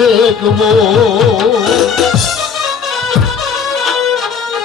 দেখবো।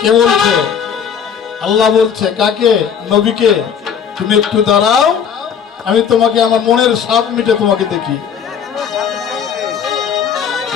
কে বলছে? আল্লাহ বলছে। কাকে? নবীকে। তুমি একটু দাঁড়াও, আমি তোমাকে আমার মনের স্বাদ মিটে তোমাকে দেখি।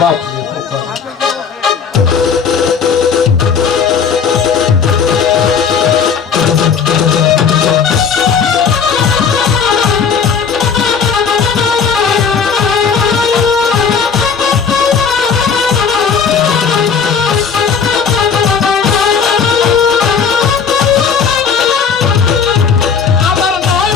বাপ রে বাপ।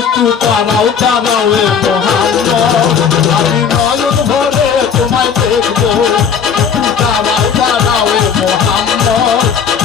একটু দাঁড়াও দাঁড়াও এ মোহাম্মদ, আমি নয়ন ভরে তোমায় দেখবো। একটু দাঁড়াও দাঁড়াও এ মোহাম্মদ,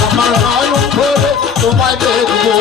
আমার নয়ন ভরে তোমায় দেখবো।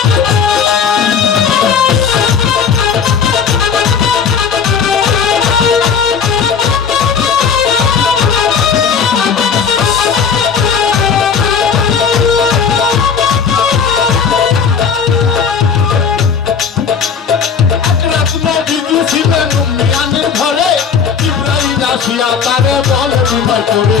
তারে বল বিময় করে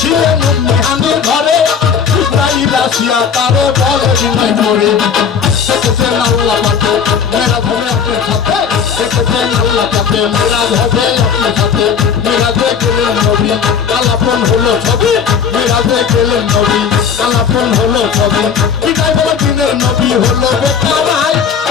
ছিলেন মেহানের ঘরে, ইব্রাহিম আসিয়া তারে বল বিময় করে। দেখেছেন আল্লাহ পাকে মেরাজ হবে আপনার সাথে, দেখেছেন আল্লাহ পাকে মেরাজ হবে আপনার সাথে। মেরাজে গেলেন নবী, আলাপন হলো ছবি। মেরাজে গেলেন নবী, আলাপন হলো ছবি। বিদায় বলে দিনের নবী হলো বেকার।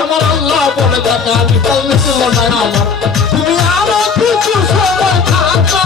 আমার আল্লাহ বলে দেখা বিশাল মিছিল নাই আমার, তুমি আরো কিছু সময় থাকো,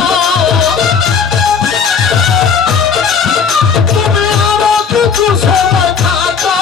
তুমি আরো কিছু সময় থাকো,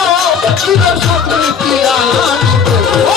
দিনের স্বপ্নটি আমি দেখবো।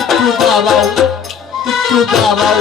একটু দাঁড়াও, একটু দাঁড়াও,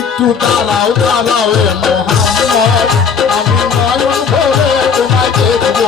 একটু দাঁড়াও দাঁড়াও এ মোহাম্মদ, আমি নয়ন ভরে তোমায় দেখবো।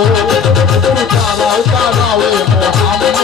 একটু দাঁড়াও দাঁড়াও এ মোহাম্মদ,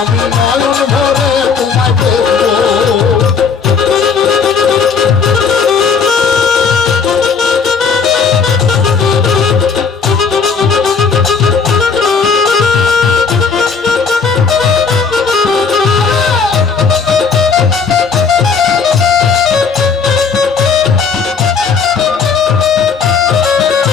আমি নয়ন ভরে তোমায় দেখবো।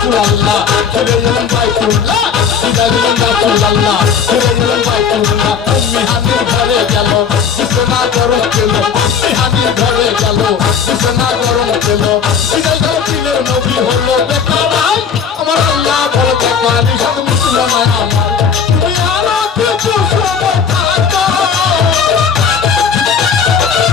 Rasulullah, Sirayun Baitullah, Sirayun Rasulullah, Sirayun Baitullah. Ummi Hanir ঘরে গেল, বিছানা গরম ছিল। ummi Hanir ঘরে গেল, বিছানা গরম ছিল। বিদায় দিনের নবী হলো বেকার। আমার আল্লাহ বলে দেখা নিষাদ মিছিল নাই আমার, তুমি আরো কিছু সময় থাকো।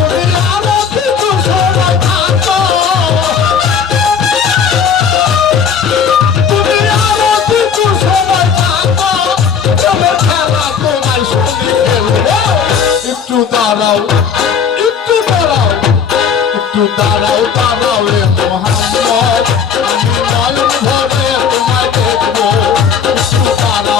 তুমি আরো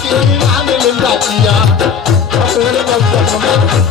তিনি আনিলেন ডাকিয়া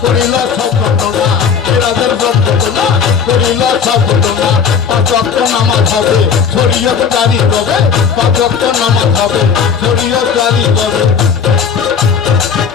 করিল সব ঘটনা এরাদের ঘটনা করিল সব ঘটনা পাঁচ ওয়াক্ত নামাজ হবে শরীয়ত জারি হবে পাঁচ ওয়াক্ত নামাজ হবে শরীয়ত জারি হবে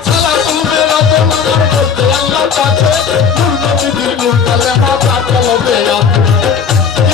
সালা তুমি রব নামাজ করতে আল্লাহ পাকে নূর নবীর নূর কালেমা পাক হবে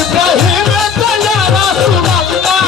ইব্রাহিম ইয়া রাসূলুল্লাহ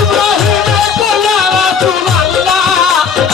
ইব্রাহিম ইয়া রাসূলুল্লাহ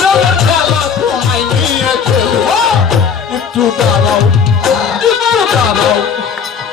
জগৎ খেলা তোমায় নিয়ে খেলবো একটু দাঁড়াও একটু দাঁড়াও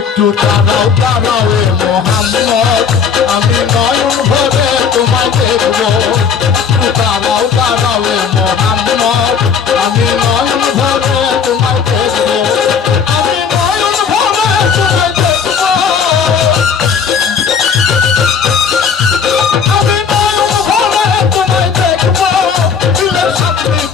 একটু দাঁড়াও দাঁড়াও এ